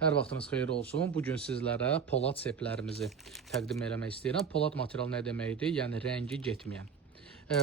Hər vaxtınız xeyir olsun. Bugün sizlərə polad seplərimizi təqdim eləmək istəyirəm. Polad material nə deməkdir? Yəni rəngi getməyən.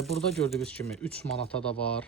Burada gördüyünüz kimi 3 manata da var,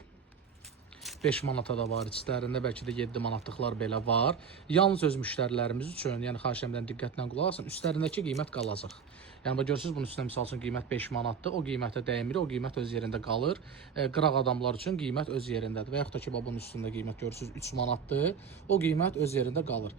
5 manata da var, içlərində bəlkə də 7 manatlıqlar belə var. Yalnız öz müştərilərimiz üçün, yəni xahiş edirəm diqqətlə qulaq asın, üstlərindəki qiymət qalacaq. Yəni görürsünüz, bunun üstünə misal üçün qiymət 5 manatdır, o qiymətə dəymir, o qiymət öz yerində qalır. Qıraq adamlar üçün qiymət öz yerindədir. Və yaxud da ki, bunun üstündə qiymət görürsünüz 3 manatdır, o qiymət öz yerində qalır.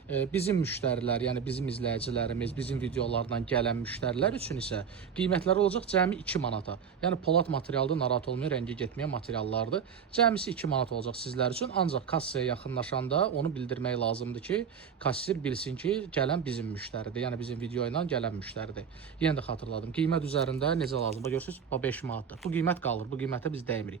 Bizim müştərilər, yəni bizim izləyicilərimiz, bizim videolardan gələn müştərilər üçün isə qiymətləri olacaq cəmi 2 manata. Yəni polad materialdır, narahat olmayın, rəngi getməyən materiallardır. Cəmisi 2 manat olacaq sizlər üçün. Ancaq kassaya yaxınlaşanda onu bildirmək lazımdır ki, kassir bilsin ki, gələn bizim müştəridir. Yəni bizim video ilə gələn müştəridir. Yenə də xatırladım. Qiymət üzərində necə lazım? Görürsünüz, 5 manatdır. Bu qiymət qalır. Bu qiymətə biz dəymirik.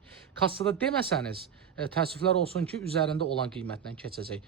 Kassada deməsəniz, təəssüflər olsun ki, üzərində olan qiymətlə keçəcək.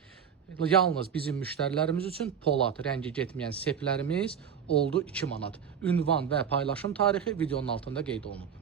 Yalnız bizim müştərilərimiz üçün polad, rəngi getməyən seplərimiz oldu 2 manat. Ünvan və paylaşım tarixi videonun altında qeyd olunub.